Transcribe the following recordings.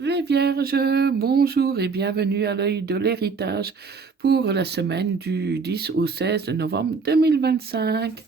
Les Vierges, bonjour et bienvenue à l'œil de l'héritage pour la semaine du 10 au 16 novembre 2025.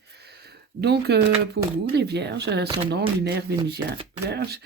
Donc, pour vous, les Vierges, ascendant lunaire vénusien Vierge,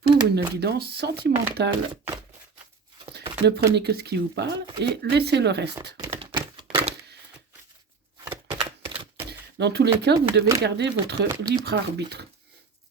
pour une guidance sentimentale. Ne prenez que ce qui vous parle et laissez le reste. Dans tous les cas, vous devez garder votre libre arbitre.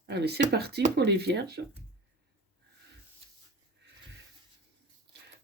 Allez, c'est parti pour les Vierges.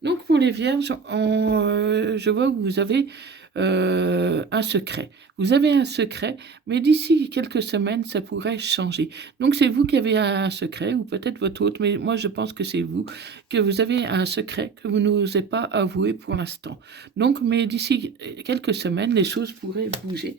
Donc pour les Vierges, je vois que vous avez un secret. Vous avez un secret, mais d'ici quelques semaines, ça pourrait changer. Donc c'est vous qui avez un secret, ou peut-être votre autre, mais moi je pense que c'est vous, que vous avez un secret que vous n'osez pas avouer pour l'instant. Donc, mais d'ici quelques semaines, les choses pourraient bouger,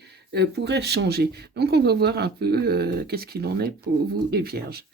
pourraient changer. Donc on va voir un peu qu'est-ce qu'il en est pour vous les Vierges.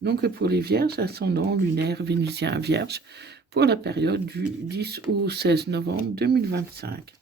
Donc pour les Vierges, ascendant lunaire vénusien Vierge, pour la période du 10 au 16 novembre 2025.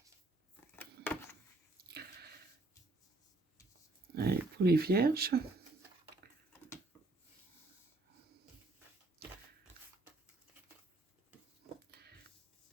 Allez, pour les Vierges.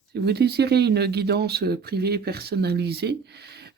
Si vous désirez une guidance privée personnalisée,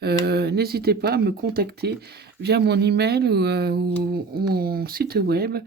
n'hésitez pas à me contacter via mon email ou mon site web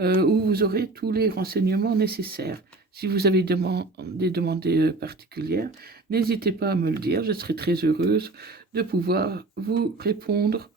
où vous aurez tous les renseignements nécessaires. Si vous avez des demandes particulières, n'hésitez pas à me le dire. Je serai très heureuse de pouvoir vous répondre.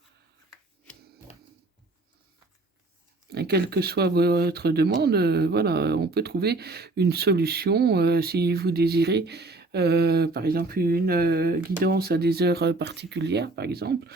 Et quelle que soit votre demande, voilà, on peut trouver une solution si vous désirez, par exemple, une guidance à des heures particulières, par exemple,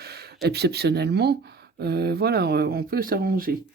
exceptionnellement, voilà, on peut s'arranger.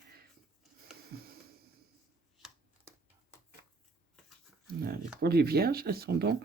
Pour les vierges, ascendant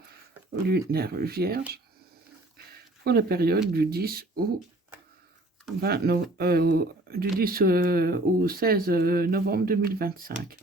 lunaire vierge, pour la période du 10 au 16 novembre 2025.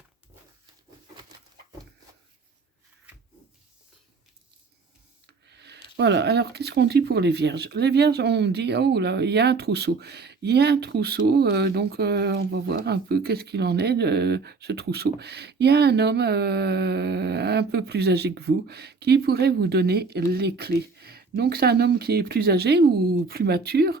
Voilà, alors qu'est-ce qu'on dit pour les vierges? Les vierges, on dit, oh là, il y a un trousseau. Il y a un trousseau, donc on va voir un peu qu'est-ce qu'il en est de ce trousseau. Il y a un homme un peu plus âgé que vous qui pourrait vous donner les clés. Donc c'est un homme qui est plus âgé ou plus mature,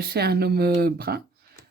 c'est un homme brun.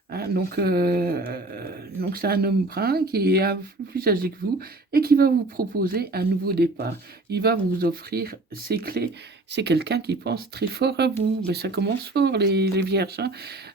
Hein, donc c'est un homme brun qui est un peu plus âgé que vous et qui va vous proposer un nouveau départ. Il va vous offrir ses clés. C'est quelqu'un qui pense très fort à vous. Mais ça commence fort, les vierges.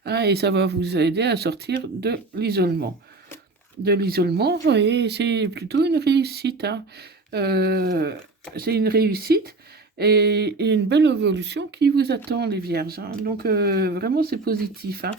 Hein, et ça va vous aider à sortir de l'isolement. Et c'est plutôt une réussite. Hein. C'est une réussite et une belle évolution qui vous attend, les vierges. Hein. Donc, vraiment, c'est positif. Hein.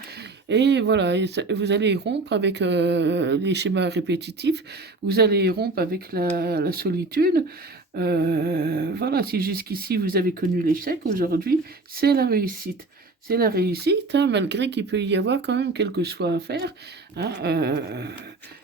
Et voilà, vous allez rompre avec les schémas répétitifs, vous allez rompre avec la solitude. Voilà, si jusqu'ici vous avez connu l'échec, aujourd'hui, c'est la réussite. C'est la réussite, hein, malgré qu'il peut y avoir quand même quelques choix à faire. Hein,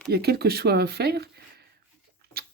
il y a quelques choix à faire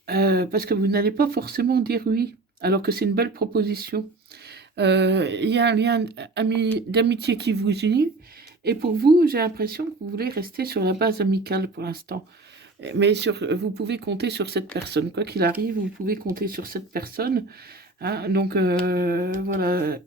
parce que vous n'allez pas forcément dire oui, alors que c'est une belle proposition. Il y a un lien d'amitié qui vous unit. Et pour vous, j'ai l'impression que vous voulez rester sur la base amicale pour l'instant. Mais vous pouvez compter sur cette personne. Quoi qu'il arrive, vous pouvez compter sur cette personne. Hein. Donc, voilà.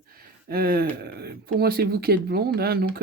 Pour moi, c'est vous qui êtes blonde. Hein. Donc,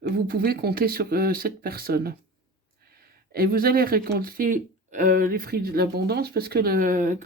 vous pouvez compter sur cette personne. Et vous allez récolter les fruits de l'abondance parce que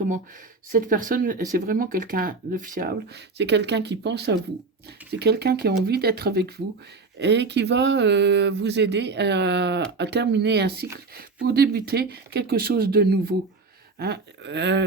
cette personne, c'est vraiment quelqu'un de fiable. C'est quelqu'un qui pense à vous. C'est quelqu'un qui a envie d'être avec vous et qui va vous aider à terminer un cycle pour débuter quelque chose de nouveau. Hein.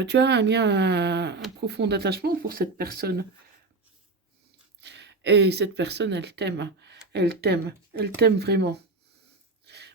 Tu as un lien, un profond attachement pour cette personne. Et cette personne, elle t'aime. Hein. Elle t'aime vraiment.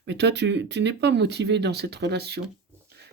Mais toi, tu n'es pas motivé dans cette relation.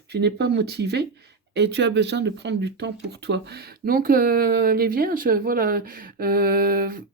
Tu n'es pas motivé et tu as besoin de prendre du temps pour toi. Donc, les vierges, voilà,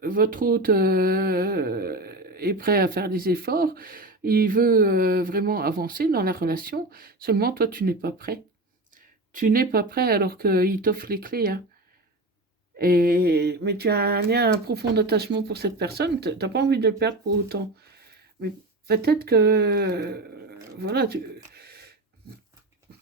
votre hôte est prêt à faire des efforts. Il veut vraiment avancer dans la relation. Seulement, toi, tu n'es pas prêt. Tu n'es pas prêt alors qu'il t'offre les clés. Hein. Mais tu as un profond attachement pour cette personne. Tu n'as pas envie de le perdre pour autant. Mais peut-être que, voilà,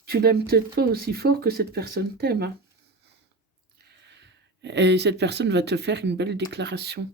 tu l'aimes peut-être pas aussi fort que cette personne t'aime, hein. Et cette personne va te faire une belle déclaration.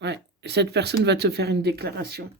Ouais, cette personne va te faire une déclaration.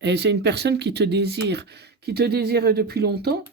Et c'est une personne qui te désire depuis longtemps,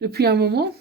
depuis un moment.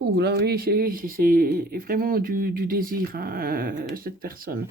Ouh là, oui, c'est vraiment du désir, hein, cette personne.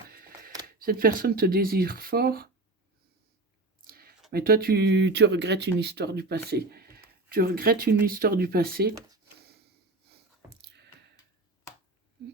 Cette personne te désire fort, mais toi, tu regrettes une histoire du passé. Tu regrettes une histoire du passé.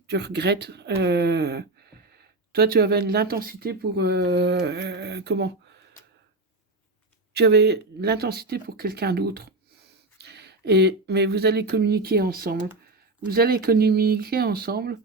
Tu regrettes. Toi, tu avais l'intensité pour... comment? Tu avais l'intensité pour quelqu'un d'autre. Mais vous allez communiquer ensemble. Vous allez communiquer ensemble.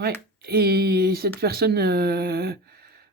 Ouais. Et cette personne,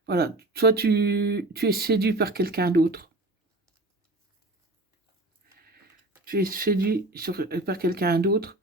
voilà, toi, tu es séduit par quelqu'un d'autre. Tu es séduit par quelqu'un d'autre.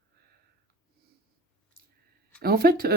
En fait,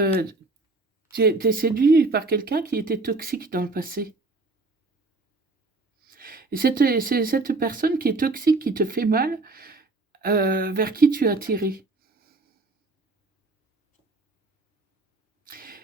tu es séduit par quelqu'un qui était toxique dans le passé. Et c'est cette personne qui est toxique, qui te fait mal, vers qui tu es attiré.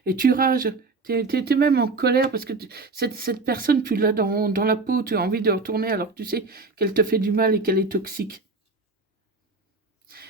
Et tu rages. T'es même en colère parce que cette personne, tu l'as dans la peau, tu as envie de retourner alors que tu sais qu'elle te fait du mal et qu'elle est toxique.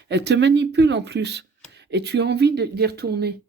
Elle te manipule en plus. Et tu as envie d'y retourner.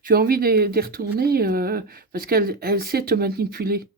Tu as envie d'y retourner parce qu'elle sait te manipuler.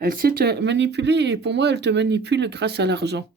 Elle sait te manipuler et pour moi, elle te manipule grâce à l'argent.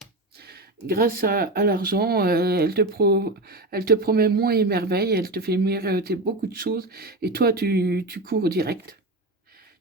Grâce à l'argent, elle te promet moins et merveilles, elle te fait mériter beaucoup de choses et toi, tu cours direct.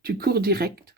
Tu cours direct.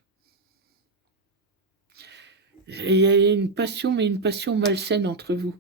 Et il y a une passion, mais une passion malsaine entre vous.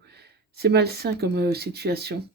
C'est malsain comme situation.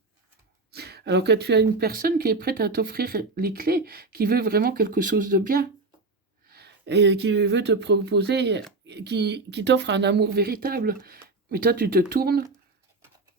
Alors que tu as une personne qui est prête à t'offrir les clés, qui veut vraiment quelque chose de bien, et qui veut te proposer, qui t'offre un amour véritable. Mais toi, tu te tournes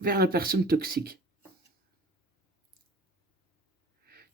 vers la personne toxique.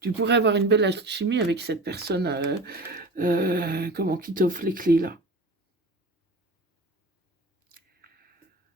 Tu pourrais avoir une belle alchimie avec cette personne qui t'offre les clés là.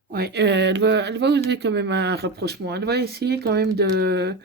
Ouais, elle va oser quand même un rapprochement. Elle va essayer quand même de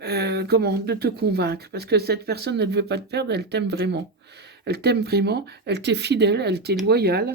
te convaincre. Parce que cette personne, elle ne veut pas te perdre, elle t'aime vraiment. Elle t'aime vraiment, elle t'est fidèle, elle t'est loyale.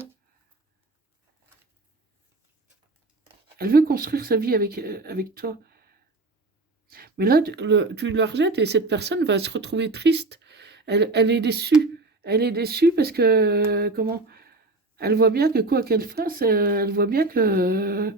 Elle veut construire sa vie avec toi. Mais là, tu la rejettes et cette personne va se retrouver triste. Elle est déçue. Elle est déçue parce que, elle voit bien que quoi qu'elle fasse, elle voit bien que,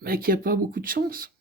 qu'il n'y a pas beaucoup de chance.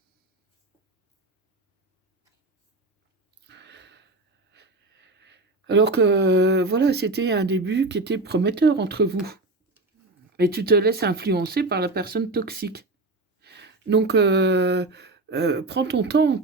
Alors que, voilà, c'était un début qui était prometteur entre vous. Mais tu te laisses influencer par la personne toxique. Donc, prends ton temps,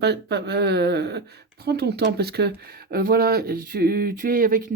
prends ton temps parce que, voilà, tu es avec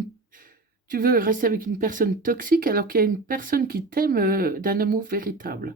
tu veux rester avec une personne toxique alors qu'il y a une personne qui t'aime d'un amour véritable.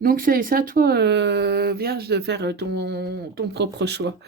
Donc, c'est à toi, Vierge, de faire ton propre choix.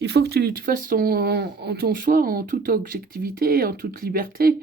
Il faut que tu fasses ton choix en toute objectivité, en toute liberté.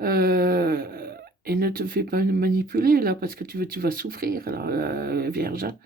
euh, et ne te fais pas manipuler, là, parce que tu vas souffrir, là, Vierge, hein.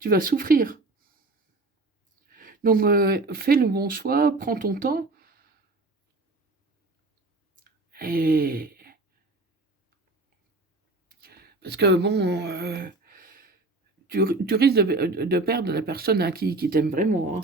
Tu vas souffrir. Donc, fais le bon choix, prends ton temps. Et... Parce que, bon, tu risques de perdre la personne hein, qui t'aime vraiment, hein.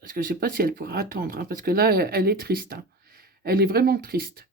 Parce que je ne sais pas si elle pourra attendre, hein, parce que là, elle est triste, hein. Elle est vraiment triste.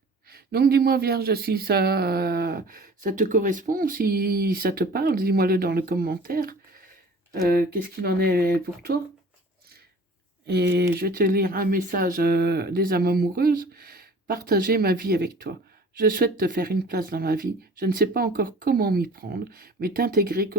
Donc, dis-moi, Vierge, si ça te correspond, si ça te parle, dis-moi-le dans le commentaire. Qu'est-ce qu'il en est pour toi? Et je vais te lire un message des âmes amoureuses. Partager ma vie avec toi. Je souhaite te faire une place dans ma vie. Je ne sais pas encore comment m'y prendre, mais t'intégrer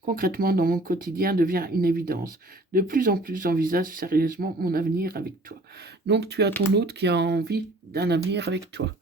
concrètement dans mon quotidien devient une évidence. De plus en plus, j'envisage sérieusement mon avenir avec toi. Donc, tu as ton hôte qui a envie d'un avenir avec toi.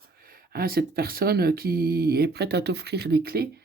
hein, cette personne qui est prête à t'offrir les clés,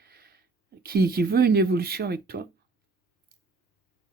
qui veut une évolution avec toi.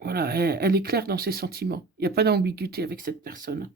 Voilà, elle est claire dans ses sentiments. Il n'y a pas d'ambiguïté avec cette personne.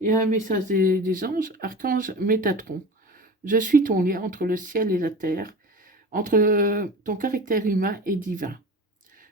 Il y a un message des anges, Archange Métatron. Je suis ton lien entre le ciel et la terre, entre ton caractère humain et divin.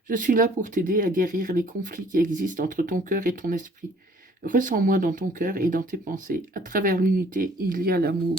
Je suis là pour t'aider à guérir les conflits qui existent entre ton cœur et ton esprit. Ressens-moi dans ton cœur et dans tes pensées. À travers l'unité, il y a l'amour.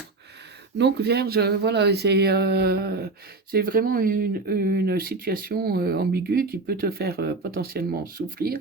Donc, Vierge, voilà, c'est vraiment une situation ambiguë qui peut te faire potentiellement souffrir.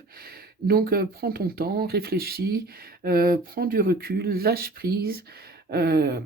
Donc, prends ton temps, réfléchis, prends du recul, lâche prise. euh,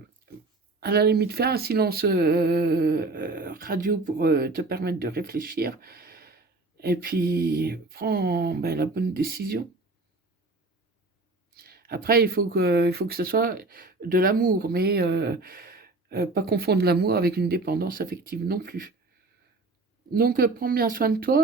à la limite, fais un silence radio pour te permettre de réfléchir. Et puis, prends la bonne décision. Après, il faut que ce soit de l'amour, mais pas confondre l'amour avec une dépendance affective non plus. Donc, prends bien soin de toi,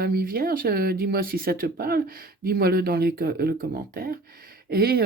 ami vierge. Dis-moi si ça te parle. Dis-moi-le dans le commentaire. Et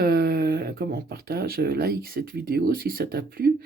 comment partage, like cette vidéo si ça t'a plu.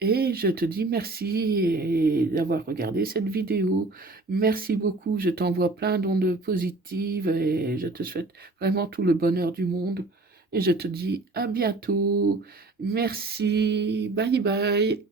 Et je te dis merci d'avoir regardé cette vidéo. Merci beaucoup. Je t'envoie plein d'ondes positives et je te souhaite vraiment tout le bonheur du monde. Et je te dis à bientôt. Merci. Bye bye.